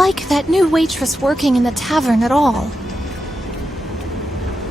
like that new waitress working in the tavern at all.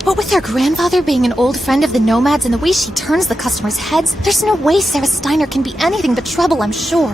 But with her grandfather being an old friend of the nomads and the way she turns the customers' heads, there's no way Sarah Steiner can be anything but trouble, I'm sure.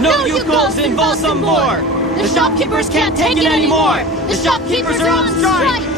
No Youkols in Valsambor! The shopkeepers can't take it anymore! The shopkeepers are on strike!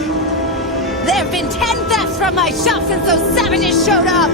There have been 10 thefts from my shop since those savages showed up!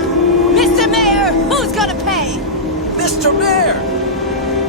Mr. Mayor, who's gonna pay? Mr. Mayor!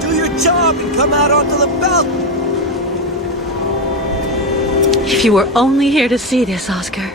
Do your job and come out onto the balcony! If you were only here to see this, Oscar.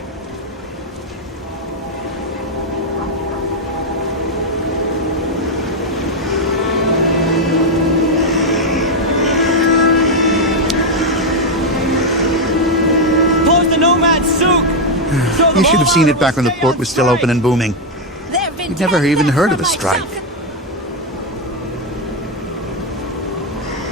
You should have seen it back when the port was still open and booming. You'd never even heard of a strike.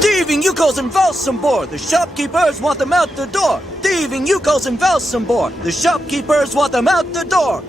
Thieving Youkols in Valsambor! The shopkeepers want them out the door! Thieving Youkols in Valsambor! The shopkeepers want them out the door!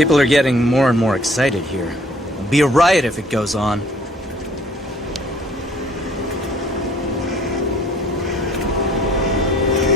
People are getting more and more excited here. It'll be a riot if it goes on.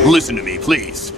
Listen to me, please.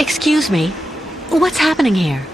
Excuse me. What's happening here?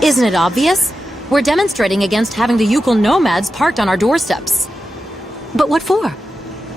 Isn't it obvious? We're demonstrating against having the Youkol nomads parked on our doorsteps. But what for?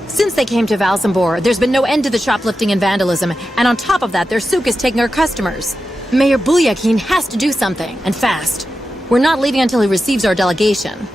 Since they came to Valsambor, there's been no end to the shoplifting and vandalism, and on top of that, their souk is taking our customers. Mayor Bulyakin has to do something, and fast. We're not leaving until he receives our delegation.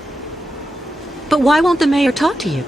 But why won't the mayor talk to you?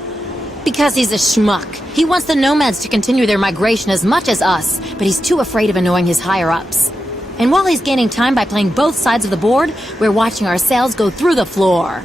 Because he's a schmuck. He wants the nomads to continue their migration as much as us, but he's too afraid of annoying his higher-ups. And while he's gaining time by playing both sides of the board, we're watching our sales go through the floor.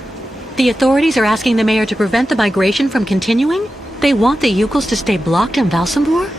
The authorities are asking the mayor to prevent the migration from continuing? They want the Youkols to stay blocked in Valsambor?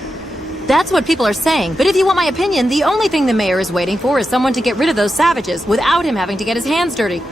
That's what people are saying, but if you want my opinion, the only thing the mayor is waiting for is someone to get rid of those savages without him having to get his hands dirty.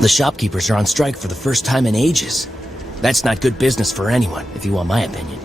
The shopkeepers are on strike for the first time in ages. That's not good business for anyone, if you want my opinion.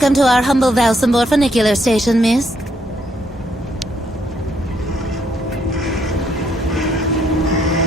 Welcome to our humble Valsambor funicular station, miss.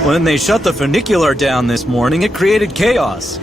When they shut the funicular down this morning, it created chaos.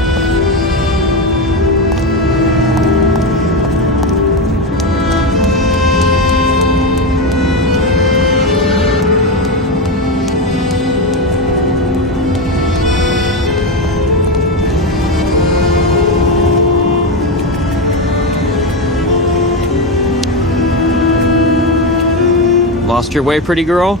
Lost your way, pretty girl?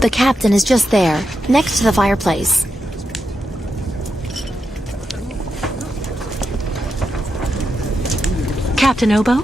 The captain is just there, next to the fireplace. Captain Obo?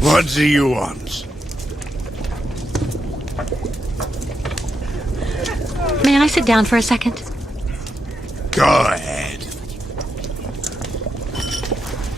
What do you want? May I sit down for a second? Go ahead.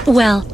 Well,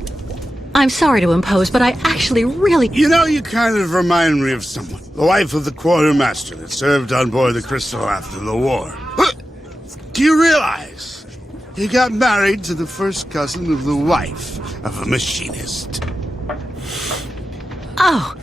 I'm sorry to impose, but I actually really... You know, you kind of remind me of someone. The wife of the quartermaster that served on board the Krystal after the war. Do you realize he got married to the first cousin of the wife of a machinist? Oh,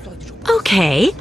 okay.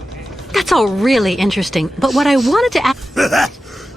That's all really interesting, but what I wanted to ask...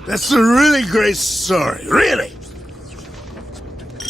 That's a really great story, really.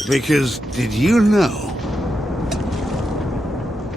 Because did you know?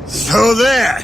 So there.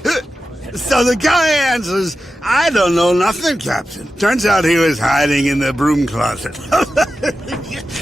So the guy answers, I don't know nothing, Captain. Turns out he was hiding in the broom closet.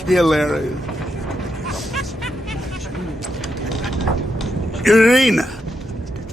Hilarious. Irina,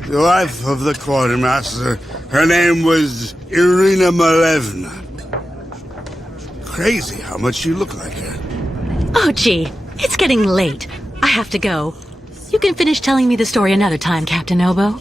the wife of the quartermaster, her name was Irina Malevna. Crazy how much you look like her. Oh, gee, it's getting late. I have to go. You can finish telling me the story another time, Captain Obo.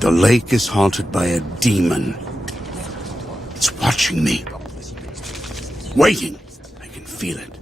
The lake is haunted by a demon. It's watching me. Waiting. I can feel it.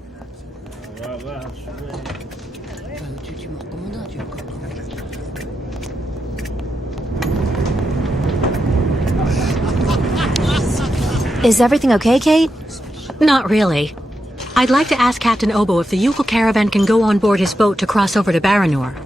Is everything okay, Kate? Not really. I'd like to ask Captain Obo if the Youkol caravan can go on board his boat to cross over to Baranor.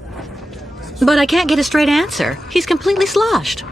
But I can't get a straight answer. He's completely sloshed.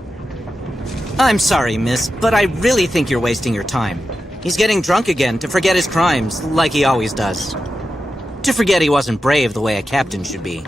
I'm sorry, miss, but I really think you're wasting your time. He's getting drunk again to forget his crimes, like he always does. To forget he wasn't brave the way a captain should be.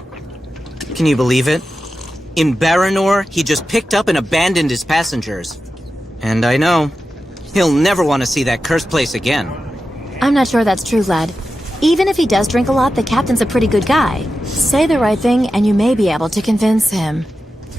Can you believe it? In Baranor, he just picked up and abandoned his passengers. And I know, he'll never want to see that cursed place again. I'm not sure that's true, lad. Even if he does drink a lot, the captain's a pretty good guy. Say the right thing, and you may be able to convince him.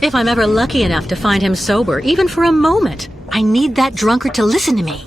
If I'm ever lucky enough to find him sober, even for a moment, I need that drunkard to listen to me.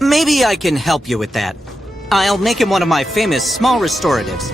Maybe I can help you with that. I'll make him one of my famous small restoratives.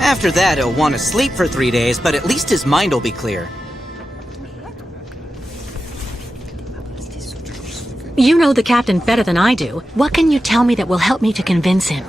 After that, he'll want to sleep for 3 days, but at least his mind will be clear. You know the captain better than I do. What can you tell me that will help me to convince him?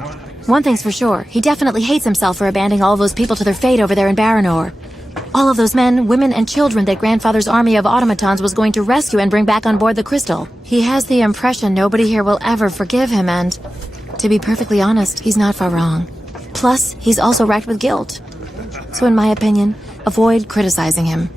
One thing's for sure, he definitely hates himself for abandoning all those people to their fate over there in Baranor. All of those men, women, and children that Grandfather's army of automatons was going to rescue and bring back on board the Krystal. He has the impression nobody here will ever forgive him, and to be perfectly honest, he's not far wrong. Plus, he's also racked with guilt. So in my opinion, avoid criticizing him.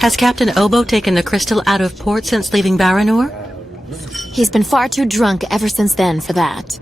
Has Captain Obo taken the Krystal out of port since leaving Baranor? He's been far too drunk ever since then for that.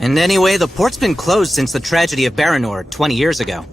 And anyway, the port's been closed since the tragedy of Baranor 20 years ago.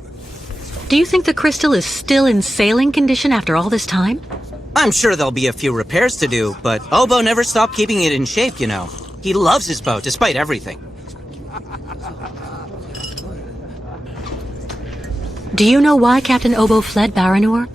Do you think the Krystal is still in sailing condition after all this time? I'm sure there'll be a few repairs to do, but Obo never stopped keeping it in shape, you know. He loves his boat, despite everything. Do you know why Captain Obo fled Baranor?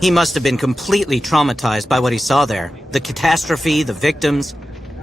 He must have been completely traumatized by what he saw there. The catastrophe, the victims,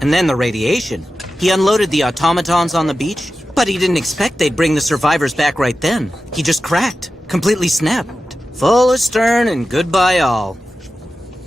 and then the radiation. He unloaded the automatons on the beach, but he didn't expect they'd bring the survivors back right then. He just cracked, completely snapped. Full astern and goodbye all.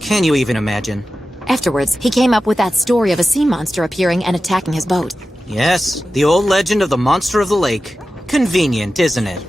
Can you even imagine? Afterwards, he came up with that story of a sea monster appearing and attacking his boat. Yes, the old legend of the monster of the lake. Convenient, isn't it?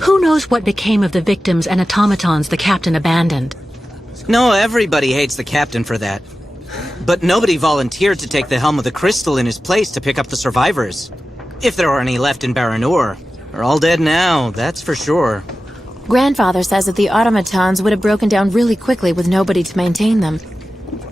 Who knows what became of the victims and automatons the captain abandoned? No, everybody hates the captain for that. But nobody volunteered to take the helm of the Krystal in his place to pick up the survivors. If there are any left in Baranor, they're all dead now, that's for sure. Grandfather says that the automatons would have broken down really quickly with nobody to maintain them.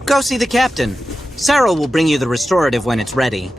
Go see the captain. Sarah will bring you the restorative when it's ready.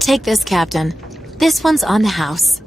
Take this, Captain. This one's on the house.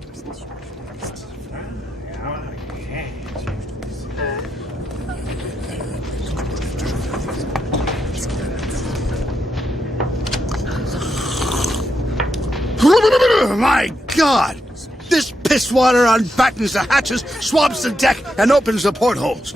My God! This pisswater unfattens the hatches, swabs the deck, and opens the portholes.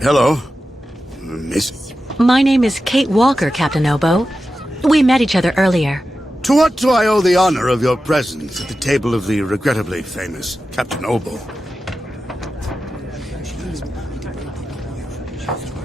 Hello, Miss. My name is Kate Walker, Captain Obo. We met each other earlier. To what do I owe the honor of your presence at the table of the regrettably famous Captain Obo?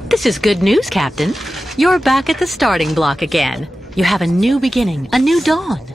This is good news, Captain. You're back at the starting block again. You have a new beginning, a new dawn.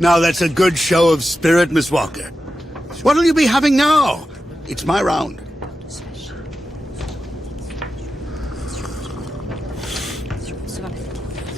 Now that's a good show of spirit, Miss Walker. What'll you be having now? It's my round.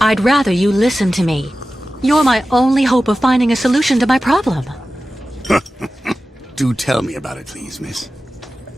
I'd rather you listen to me. You're my only hope of finding a solution to my problem. Do tell me about it, please, miss.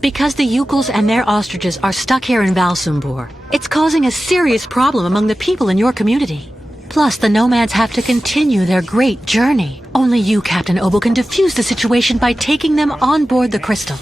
Because the Youkols and their ostriches are stuck here in Valsumbor, it's causing a serious problem among the people in your community. Plus, the nomads have to continue their great journey. Only you, Captain Obo, can defuse the situation by taking them on board the Krystal.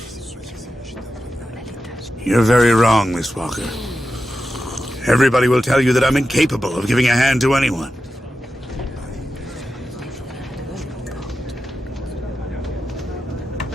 You're very wrong, Miss Walker. Everybody will tell you that I'm incapable of giving a hand to anyone.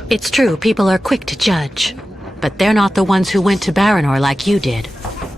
It's true, people are quick to judge. But they're not the ones who went to Baranor like you did.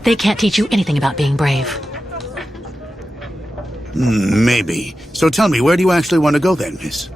They can't teach you anything about being brave. Maybe. So tell me, where do you actually want to go then, miss?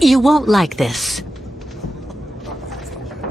You won't like this.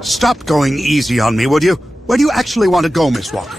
Stop going easy on me, would you? Where do you actually want to go, Miss Walker?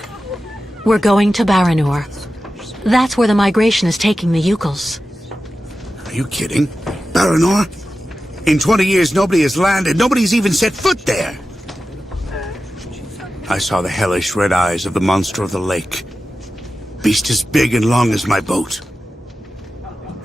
We're going to Baranor. That's where the migration is taking the Youkols. Are you kidding? Baranor? In 20 years, nobody has landed. Nobody's even set foot there. I saw the hellish red eyes of the monster of the lake. Beast as big and long as my boat.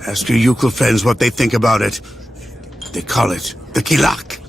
Ask your Youkol friends what they think about it. They call it the Kilak,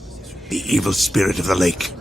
the evil spirit of the lake.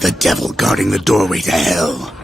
The devil guarding the doorway to hell.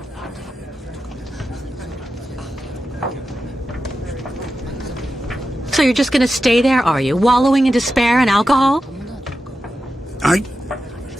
So you're just gonna stay there, are you? Wallowing in despair and alcohol?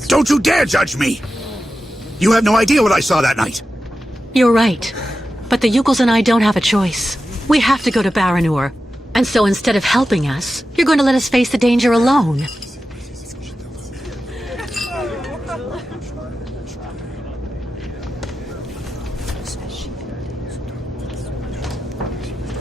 Don't you dare judge me! You have no idea what I saw that night. You're right. But the Youkols and I don't have a choice. We have to go to Baranur. And so instead of helping us, you're going to let us face the danger alone.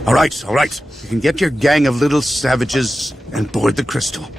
All right. You can get your gang of little savages and board the Krystal.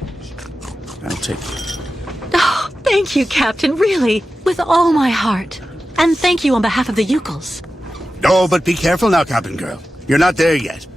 I'll take it. Oh, thank you, Captain, really, with all my heart. And thank you on behalf of the Youkols. Oh, but be careful now, Captain Girl. You're not there yet.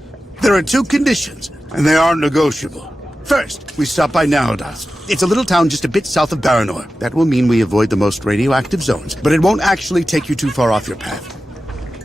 There are 2 conditions, and they aren't negotiable. First, we stop by Narrodas. It's a little town just a bit south of Baranur. That will mean we avoid the most radioactive zones, but it won't actually take you too far off your path.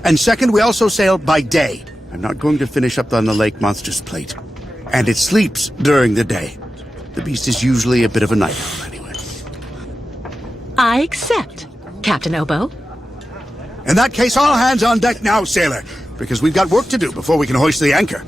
And second, we also sail by day. I'm not going to finish up on the lake monster's plate. And it sleeps during the day. The beast is usually a bit of a night owl anyway. I accept, Captain Obo. In that case, all hands on deck now, sailor, because we've got work to do before we can hoist the anchor.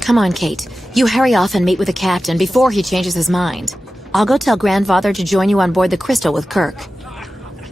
Come on, Kate. You hurry off and meet with the captain before he changes his mind. I'll go tell Grandfather to join you on board the Krystal with Kirk.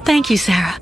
Thank you, Sarah.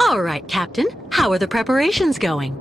All right, Captain. How are the preparations going?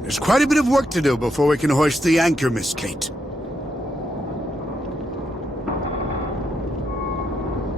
There's quite a bit of work to do before we can hoist the anchor, Miss Kate.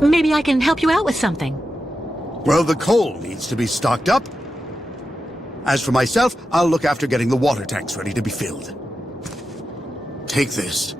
Maybe I can help you out with something. Well, the coal needs to be stocked up. As for myself, I'll look after getting the water tanks ready to be filled. Take this.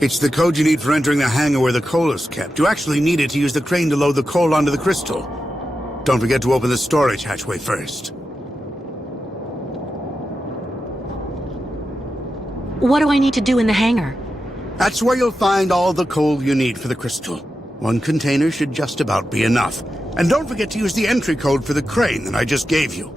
It's the code you need for entering the hangar where the coal is kept. You actually need it to use the crane to load the coal onto the Krystal. Don't forget to open the storage hatchway first. What do I need to do in the hangar? That's where you'll find all the coal you need for the Krystal. One container should just about be enough. And don't forget to use the entry code for the crane that I just gave you.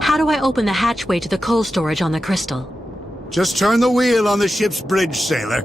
How do I open the hatchway to the coal storage on the Krystal? Just turn the wheel on the ship's bridge, sailor.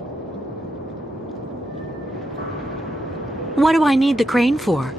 What do I need the crane for?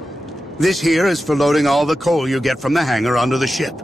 This here is for loading all the coal you get from the hangar onto the ship.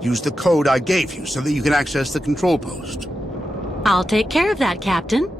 Use the code I gave you so that you can access the control post. I'll take care of that, Captain.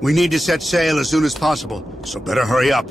We need to set sail as soon as possible, so better hurry up.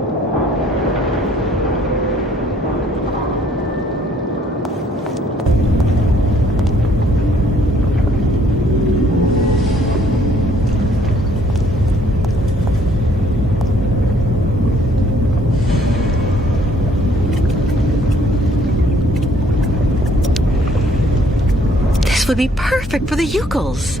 would be perfect for the Youkols.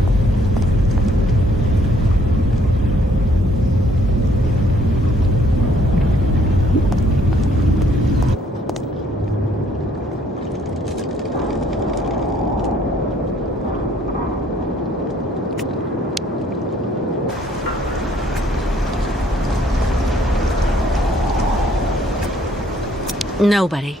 Nobody.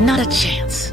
Not a chance.